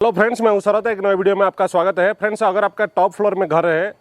Hello friends, मैं उशरत एक नए वीडियो में आपका स्वागत है। फ्रेंड्स, अगर आपका टॉप फ्लोर में घर है,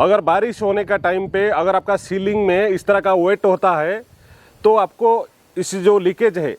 अगर बारिश होने का टाइम पे अगर आपका सीलिंग में इस तरह का वेट होता है तो आपको इस जो लीकेज है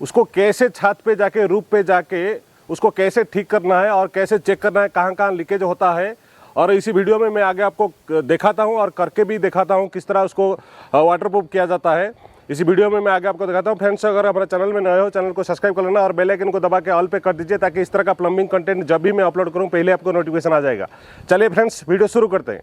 उसको कैसे छत पे जाके रूफ पे जाके उसको कैसे ठीक करना है और कैसे चेक करना है कहाँ कहाँ लीकेज होता है। और इसी वीडियो में मैं आगे आपको दिखाता हूँ और करके भी दिखाता हूँ किस तरह उसको वाटरप्रूफ किया जाता है। इसी वीडियो में मैं आगे आपको दिखाता हूँ। फ्रेंड्स, अगर हमारे चैनल में नए हो, चैनल को सब्सक्राइब कर लेना और बेल आइकन को दबा के ऑल पे कर दीजिए ताकि इस तरह का प्लम्बिंग कंटेंट जब भी मैं अपलोड करूँ पहले आपको नोटिफिकेशन आ जाएगा। चलिए फ्रेंड्स, वीडियो शुरू करते हैं।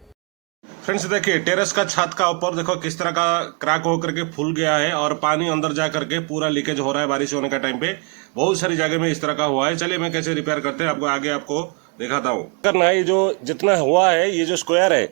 फ्रेंड्स, देखिए टेरेस का छत का ऊपर देखो किस तरह का क्रैक होकर के फूल गया है और पानी अंदर जा करके पूरा लीकेज हो रहा है। बारिश होने का टाइम पे बहुत सारी जगह में इस तरह का हुआ है। चलिए मैं कैसे रिपेयर करते हैं आपको आगे आपको दिखाता हूँ। करना है, ये जो जितना हुआ है, ये जो स्क्वायर है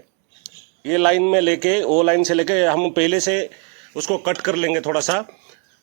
ये लाइन में लेके वो लाइन से लेके हम पहले से उसको कट कर लेंगे। थोड़ा सा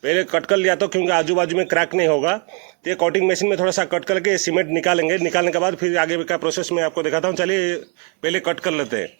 पहले कट कर लिया तो क्योंकि आजू बाजू में क्रैक नहीं होगा, तो ये कटिंग मशीन में थोड़ा सा कट करके सीमेंट निकालेंगे। निकालने के बाद फिर आगे का प्रोसेस मैं आपको दिखाता हूँ। चलिए पहले कट कर लेते हैं।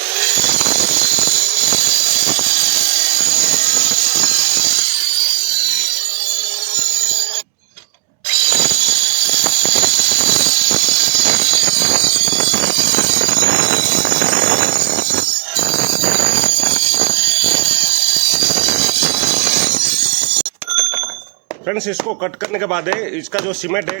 फ्रेंड्स, इसको कट करने के बाद है इसका जो सीमेंट है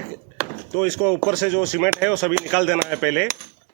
तो इसको ऊपर से जो सीमेंट है वो सभी निकाल देना है पहले।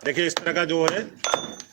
देखिए इस तरह का जो है,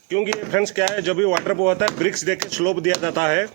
क्योंकि फ्रेंड्स क्या है, जब भी वाटरप्रूफ होता है ब्रिक्स देके स्लोप दिया जाता है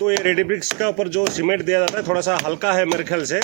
तो ये रेडी ब्रिक्स का ऊपर जो सीमेंट दिया जाता है थोड़ा सा हल्का है मेरे ख्याल से,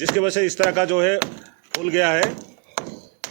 जिसकी वजह से इस तरह का जो है फूल गया है।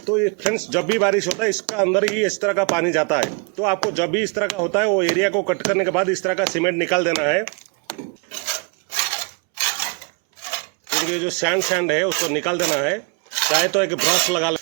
तो ये फ्रेंड्स जब भी बारिश होता है इसका अंदर ही इस तरह का पानी जाता है। तो आपको जब भी इस तरह का होता है वो एरिया को कट करने के बाद इस तरह का सीमेंट निकाल देना है, क्योंकि ये जो सैंड है उसको निकाल देना है। चाहे तो एक ब्रश लगा ले,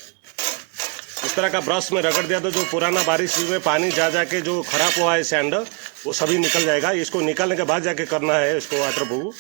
इस तरह का ब्रश में रगड़ दिया तो जो पुराना बारिश में पानी जा जाके जो खराब हुआ है सैंड वो सभी निकल जाएगा। इसको निकालने के बाद जाके करना है इसको वाटरप्रूफ।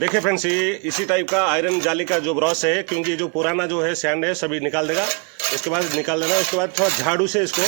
देखिए फ्रेंड्स, ये इसी टाइप का आयरन जाली का जो ब्रश है, क्योंकि जो पुराना जो है सैंड है सभी निकाल देगा। इसके बाद निकाल देना, उसके बाद थोड़ा झाड़ू से इसको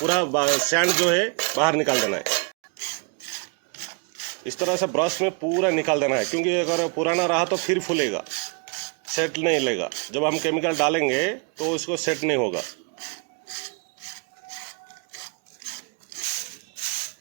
पूरा सैंड जो है बाहर निकाल देना है। इस तरह से ब्रश में पूरा निकाल देना है, क्योंकि अगर पुराना रहा तो फिर फूलेगा, सेट नहीं लेगा। जब हम केमिकल डालेंगे तो उसको सेट नहीं होगा।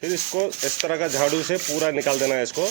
फिर इसको इस तरह का झाड़ू से पूरा निकाल देना है इसको।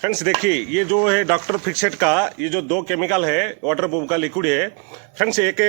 फ्रेंड्स देखिए, ये जो है डॉक्टर फिक्सेट का ये जो दो केमिकल है वाटरप्रूफ का लिक्विड है फ्रेंड्स, एक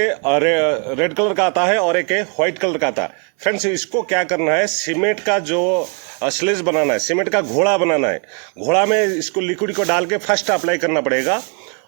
रेड कलर का आता है और एक व्हाइट कलर का आता है। फ्रेंड्स, इसको क्या करना है, सीमेंट का जो स्लेज बनाना है, सीमेंट का घोड़ा बनाना है। घोड़ा में इसको लिक्विड को डाल के फर्स्ट अप्लाई करना पड़ेगा,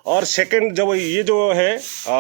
और सेकंड जब ये जो है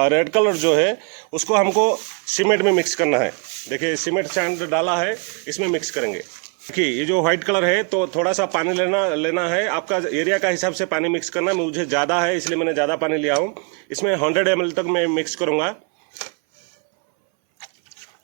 रेड कलर जो है उसको हमको सीमेंट में मिक्स करना है। देखिए सीमेंट सैंड डाला है, इसमें मिक्स करेंगे। देखिए ये जो व्हाइट कलर है तो थोड़ा सा पानी लेना है, आपका एरिया का हिसाब से पानी मिक्स करना। मुझे ज़्यादा है इसलिए मैंने ज़्यादा पानी लिया हूँ। इसमें 100 ml तक मैं मिक्स करूँगा।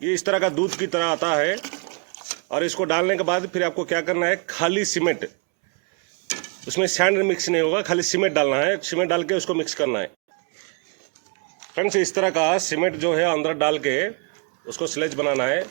ये इस तरह का दूध की तरह आता है, और इसको डालने के बाद फिर आपको क्या करना है, खाली सीमेंट, उसमें सैंड मिक्स नहीं होगा, खाली सीमेंट डालना है। सीमेंट डाल के उसको मिक्स करना है। फ्रेंड्स, इस तरह का सीमेंट जो है अंदर डाल के उसको स्लेज बनाना है।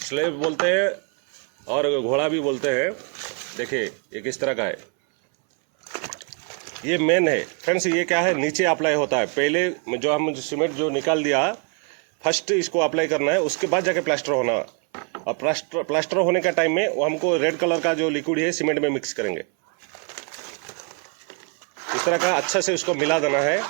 स्लेब बोलते हैं और घोड़ा भी बोलते हैं। देखिए ये किस तरह का है, ये मेन है। फ्रेंड्स, ये क्या है, नीचे अप्लाई होता है। पहले जो हम सीमेंट जो निकाल दिया फर्स्ट इसको अप्लाई करना है, उसके बाद जाके प्लास्टर होना। और प्लास्टर होने का टाइम में वो हमको रेड कलर का जो लिक्विड है सीमेंट में मिक्स करेंगे। इस तरह का अच्छा से उसको मिला देना है।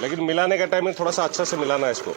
लेकिन मिलाने का टाइम में थोड़ा सा अच्छा से मिलाना है इसको।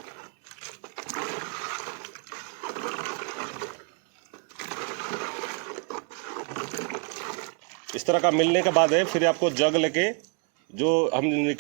इस तरह का मिलने के बाद है फिर आपको जग लेके जो हम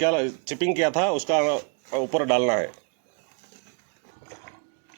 चिपिंग किया था उसका ऊपर डालना है।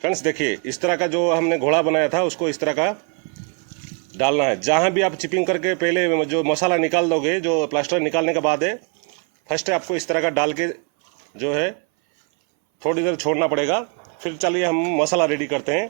फ्रेंड्स देखिए, इस तरह का जो हमने घोड़ा बनाया था उसको इस तरह का डालना है। जहाँ भी आप चिपिंग करके पहले जो मसाला निकाल दोगे, जो प्लास्टर निकालने के बाद है, फर्स्ट आपको इस तरह का डाल के जो है थोड़ी देर छोड़ना पड़ेगा। फिर चलिए हम मसाला रेडी करते हैं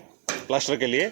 प्लास्टर के लिए।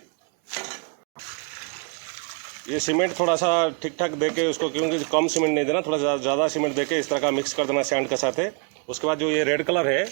ये सीमेंट थोड़ा सा ठीक ठाक दे के उसको, क्योंकि कम सीमेंट नहीं देना, थोड़ा ज़्यादा सीमेंट दे के इस तरह का मिक्स कर देना सैंड के साथ है। उसके बाद जो ये रेड कलर है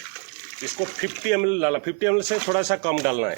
इसको 50 ml डालना, 50 ml से थोड़ा सा कम डालना है।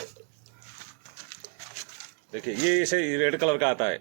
देखिए ये इसे रेड कलर का आता है।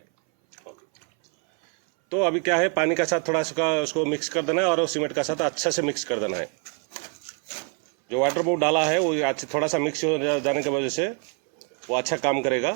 तो अभी क्या है, पानी का साथ थोड़ा सा उसको मिक्स कर देना है और सीमेंट का साथ अच्छा से मिक्स कर देना है। जो वाटर प्रूफ डाला है वो अच्छे थोड़ा सा मिक्स हो जाने की वजह से वो अच्छा काम करेगा।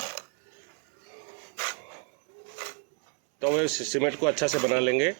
तो वो सीमेंट को अच्छा से बना लेंगे,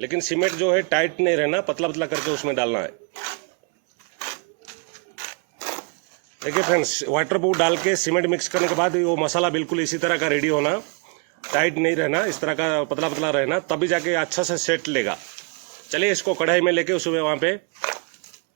लेकिन सीमेंट जो है टाइट नहीं रहना, पतला पतला करके उसमें डालना है। देखिए फ्रेंड्स, वाटर प्रूफ डाल के सीमेंट मिक्स करने के बाद वो मसाला बिल्कुल इसी तरह का रेडी होना, टाइट नहीं रहना, इस तरह का पतला पतला रहना, तभी जाके अच्छा से सेट लेगा। चलिए इसको कढ़ाई में लेके उसमें वहाँ पे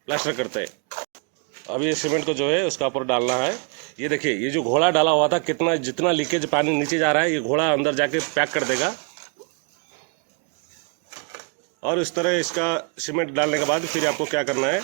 प्लास्टर करते हैं। अब ये सीमेंट को जो है उसका ऊपर डालना है। ये देखिए ये जो घोड़ा डाला हुआ था, कितना जितना लीकेज पानी नीचे जा रहा है ये घोड़ा अंदर जाके पैक कर देगा। और इस तरह इसका सीमेंट डालने के बाद फिर आपको क्या करना है,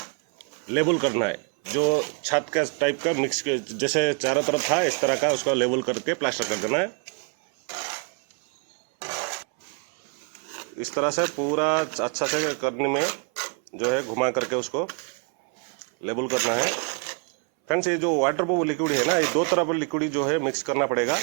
लेबल करना है। जो छत का टाइप का मिक्स जैसे चारों तरफ था इस तरह का उसका लेबल करके प्लास्टर कर देना है। इस तरह से पूरा अच्छा से करने में जो है घुमा करके उसको लेबल करना है। फ्रेंड्स ये जो वाटर प्रूफ लिक्विड है ना, ये दो तरह पर लिक्विड जो है मिक्स करना पड़ेगा,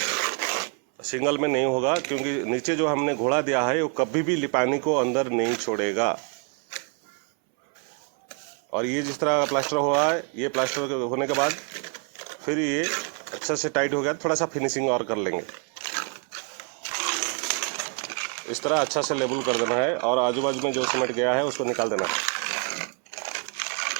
सिंगल में नहीं होगा, क्योंकि नीचे जो हमने घोड़ा दिया है वो कभी भी पानी को अंदर नहीं छोड़ेगा। और ये जिस तरह का प्लास्टर हुआ है, ये प्लास्टर होने के बाद फिर ये अच्छा से टाइट हो गया, थोड़ा सा फिनिशिंग और कर लेंगे। इस तरह अच्छा से लेबल कर देना है और आजू बाजू में जो सीमेंट गया है उसको निकाल देना है।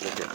देखिए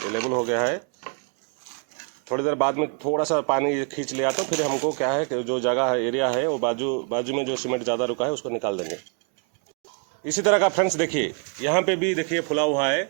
ये लेबल हो गया है। थोड़ी देर बाद में थोड़ा सा पानी खींच लिया तो फिर हमको क्या है कि जो जगह है, एरिया है, वो बाजू में जो सीमेंट ज़्यादा रुका है उसको निकाल देंगे। इसी तरह का फ्रेंड्स देखिए यहाँ पे भी देखिए फुला हुआ है,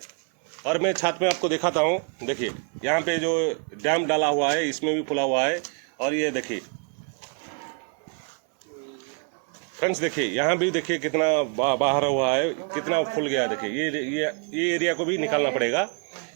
और मैं छत में आपको दिखाता हूँ। देखिए यहाँ पे जो डैम डाला हुआ है इसमें भी फुला हुआ है। और ये देखिए फ्रेंड्स, देखिए यहाँ भी देखिए कितना बाहर हुआ है, कितना फुल गया है। देखिए ये एरिया को भी निकालना पड़ेगा।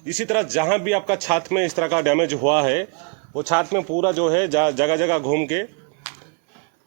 इसी तरह जहाँ भी आपका छत में इस तरह का डैमेज हुआ है वो छत में पूरा जो है जगह जगह घूम के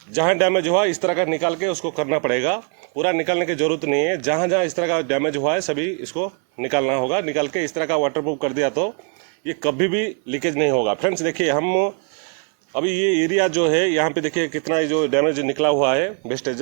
जहाँ डैमेज हुआ इस तरह का निकाल के उसको करना पड़ेगा। पूरा निकालने की ज़रूरत नहीं है, जहाँ जहाँ इस तरह का डैमेज हुआ है सभी इसको निकालना होगा। निकाल के इस तरह का वाटरप्रूफ कर दिया तो ये कभी भी लीकेज नहीं होगा। फ्रेंड्स देखिए हम अभी ये एरिया जो है यहाँ पे देखिए कितना जो डैमेज निकला हुआ है, वेस्टेज,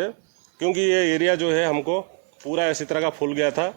क्योंकि ये एरिया जो है हमको पूरा इसी तरह का फूल गया था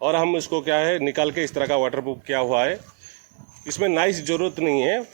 और हम इसको क्या है निकाल के इस तरह का वाटरप्रूफ किया हुआ है। इसमें नाइस ज़रूरत नहीं है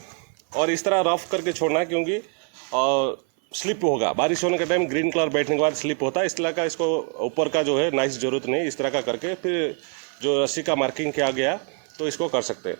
और इस तरह रफ करके छोड़ना, क्योंकि स्लिप होगा। बारिश होने के टाइम ग्रीन कलर बैठने के बाद स्लिप होता है, इस तरह का इसको ऊपर का जो है नाइस ज़रूरत नहीं। इस तरह का करके फिर जो रस्सी का मार्किंग किया गया तो इसको कर सकते हैं।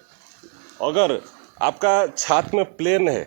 अगर आपका छत में प्लेन है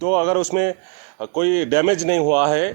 तो अगर उसमें कोई डैमेज नहीं हुआ है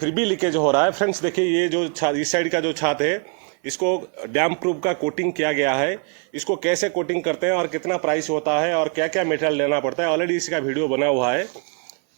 फिर भी लीकेज हो रहा है, फ्रेंड्स देखिए ये जो छत इस साइड का जो छत है इसको डैम प्रूफ का कोटिंग किया गया है। इसको कैसे कोटिंग करते हैं और कितना प्राइस होता है और क्या क्या मटेरियल लेना पड़ता है, ऑलरेडी इसका वीडियो बना हुआ है।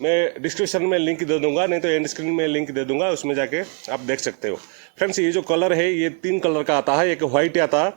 मैं डिस्क्रिप्शन में लिंक दे दूंगा, नहीं तो एंड स्क्रीन में लिंक दे दूंगा, उसमें जाके आप देख सकते हो। फ्रेंड्स ये जो कलर है ये 3 कलर का आता है, एक वाइट आता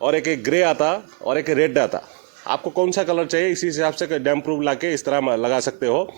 और एक ग्रे आता और एक रेड आता। आपको कौन सा कलर चाहिए इसी हिसाब से डैम प्रूफ ला के इस तरह लगा सकते हो।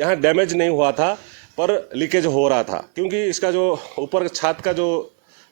यहाँ डैमेज नहीं हुआ था पर लीकेज हो रहा था, क्योंकि इसका जो ऊपर छत का जो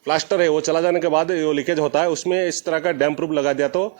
प्लास्टर है वो चला जाने के बाद जो लीकेज होता है उसमें इस तरह का डैम प्रूफ लगा दिया तो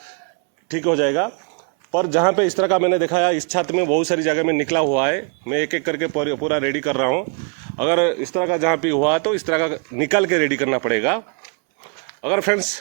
ठीक हो जाएगा। पर जहाँ पे इस तरह का मैंने दिखाया इस छत में बहुत सारी जगह में निकला हुआ है, मैं एक एक करके पूरा रेडी कर रहा हूँ। अगर इस तरह का जहाँ पे हुआ तो इस तरह का निकाल के रेडी करना पड़ेगा। अगर फ्रेंड्स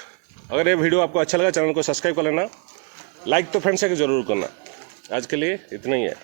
अगर ये वीडियो आपको अच्छा लगा चैनल को सब्सक्राइब कर लेना, लाइक तो फ्रेंड्स से ज़रूर करना। आज के लिए इतना ही है।